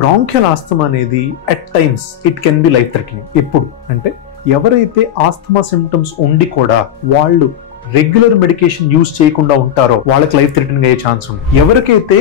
Bronchial asthma అనేది at times it can be life threatening. ఎప్పుడు అంటే ఎవరైతే ఆస్తమా సిమ్టమ్స్ ఉండి కూడా వాళ్ళు రెగ్యులర్ మెడికేషన్ యూజ్ చేయకుండా ఉంటారో వాళ్ళకి లైఫ్ థ్రెటనింగ్ అయ్యే ఛాన్స్ ఉంది. ఎవరికైతే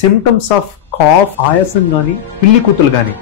సిమ్టమ్స్ ఆఫ్ కాఫ్, ఆయాసం గానీ పిల్లి కూతులు గానీ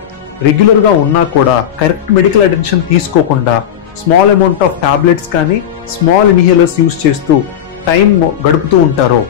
రెగ్యులర్ గా ఉన్నా కూడా కరెక్ట్ మెడికల్ అటెన్షన్ తీసుకోకుండా స్మాల్ అమౌంట్ ఆఫ్ టాబ్లెట్స్ కానీ స్మాల్ ఇన్హేలర్స్ యూజ్ చేస్తూ టైం గడుపుతూ ఉంటారో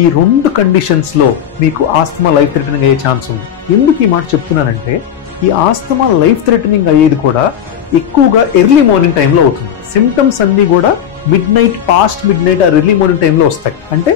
ఈ 2 కండిషన్స్ లో మీకు ఆస్తమా లైఫ్ థ్రెటనింగ్ అయ్యే ఛాన్స్ ఉంది. ఎందుకు ఈ మాట చెప్తున్నానంటే ఈ ఆస్తమా లైఫ్ థ్రెటనింగ్ అయ్యేది కూడా ఎక్కువగా ఎర్లీ మార్నింగ్ టైంలో అవుతుంది. సిమ్టమ్స్ అన్ని కూడా past mid night or early morning టైంలో వస్తాయి. అంటే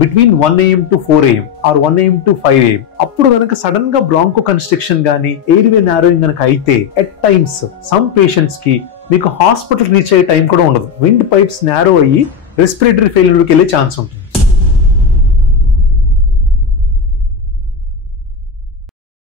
between 1 AM to 4 AM are 1 AM to 5 AM. అప్పుడు కనుక సడన్ గా బ్రాంకో కన్స్ట్రిక్షన్ గానీ ఎయిర్వే నారోయింగ్ కనుక అయితే ఎట్ టైమ్స్ సమ్ పేషెంట్స్ కి మీకు హాస్పిటల్ రీచ్ అయ్యే టైం కూడా ఉండదు. విండ్ పైప్స్ నారో అయ్యి రెస్పిరేటరీ ఫెయిల్యూర్కి వెళ్ళే ఛాన్స్ ఉంటుంది.